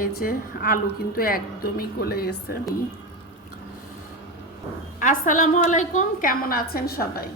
এই যে আলু কিন্তু একদমই গলে গেছে। আসসালামু আলাইকুম, কেমন আছেন সবাই?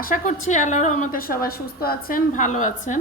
আশা করছি আল্লাহর রহমতে সবাই সুস্থ আছেন, ভালো আছেন।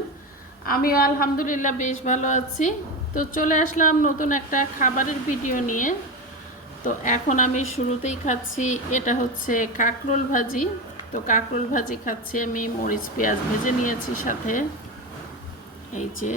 আমিও আলহামদুলিল্লাহ বেশ ভালো আছি। তো চলে আসলাম নতুন একটা খাবারের ভিডিও নিয়ে। তো এখন আমি শুরুতেই খাচ্ছি, এটা হচ্ছে কাঁকরোল ভাজি। তো কাঁকরোল ভাজি খাচ্ছি আমি, মরিচ পেঁয়াজ ভেজে নিয়েছি সাথে। এই যে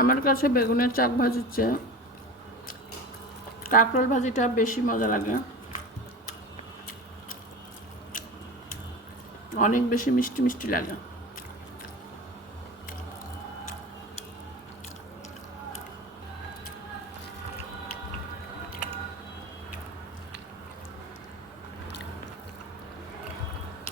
আমার কাছে বেগুনের চাক ভাজির চেয়ে কাঁকরোল ভাজিটা বেশি মজা লাগে, অনেক বেশি মিষ্টি মিষ্টি লাগে।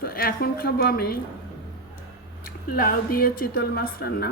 তো এখন খাবো আমি লাউ দিয়ে চিতল মাছ রান্না।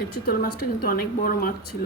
এই চিতল মাছটা কিন্তু অনেক বড় মাছ ছিল।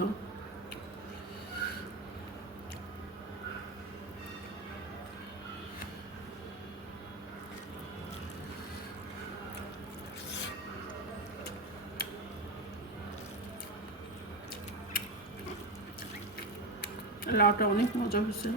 লাউটা অনেক মজা হয়েছে।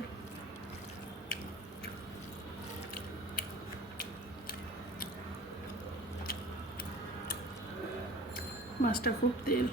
মাছটা খুব তেল।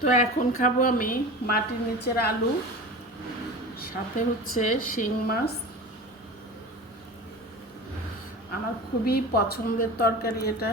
তো এখন খাবো আমি মাটির নিচের আলু, সাথে হচ্ছে শিং মাছ। আমার খুবই পছন্দের তরকারি এটা।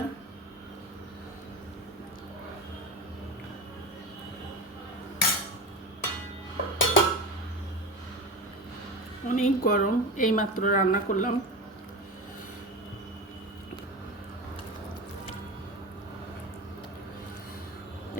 অনেক গরম, এইমাত্র রান্না করলাম।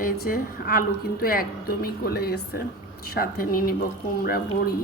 এই যে আলু কিন্তু একদমই গলে গেছে, সাথে নিয়ে নিব কুমড়া বড়ি।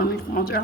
অনেক মজা।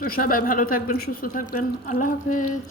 তো সবাই ভালো থাকবেন, সুস্থ থাকবেন। আল্লাহ হাফেজ।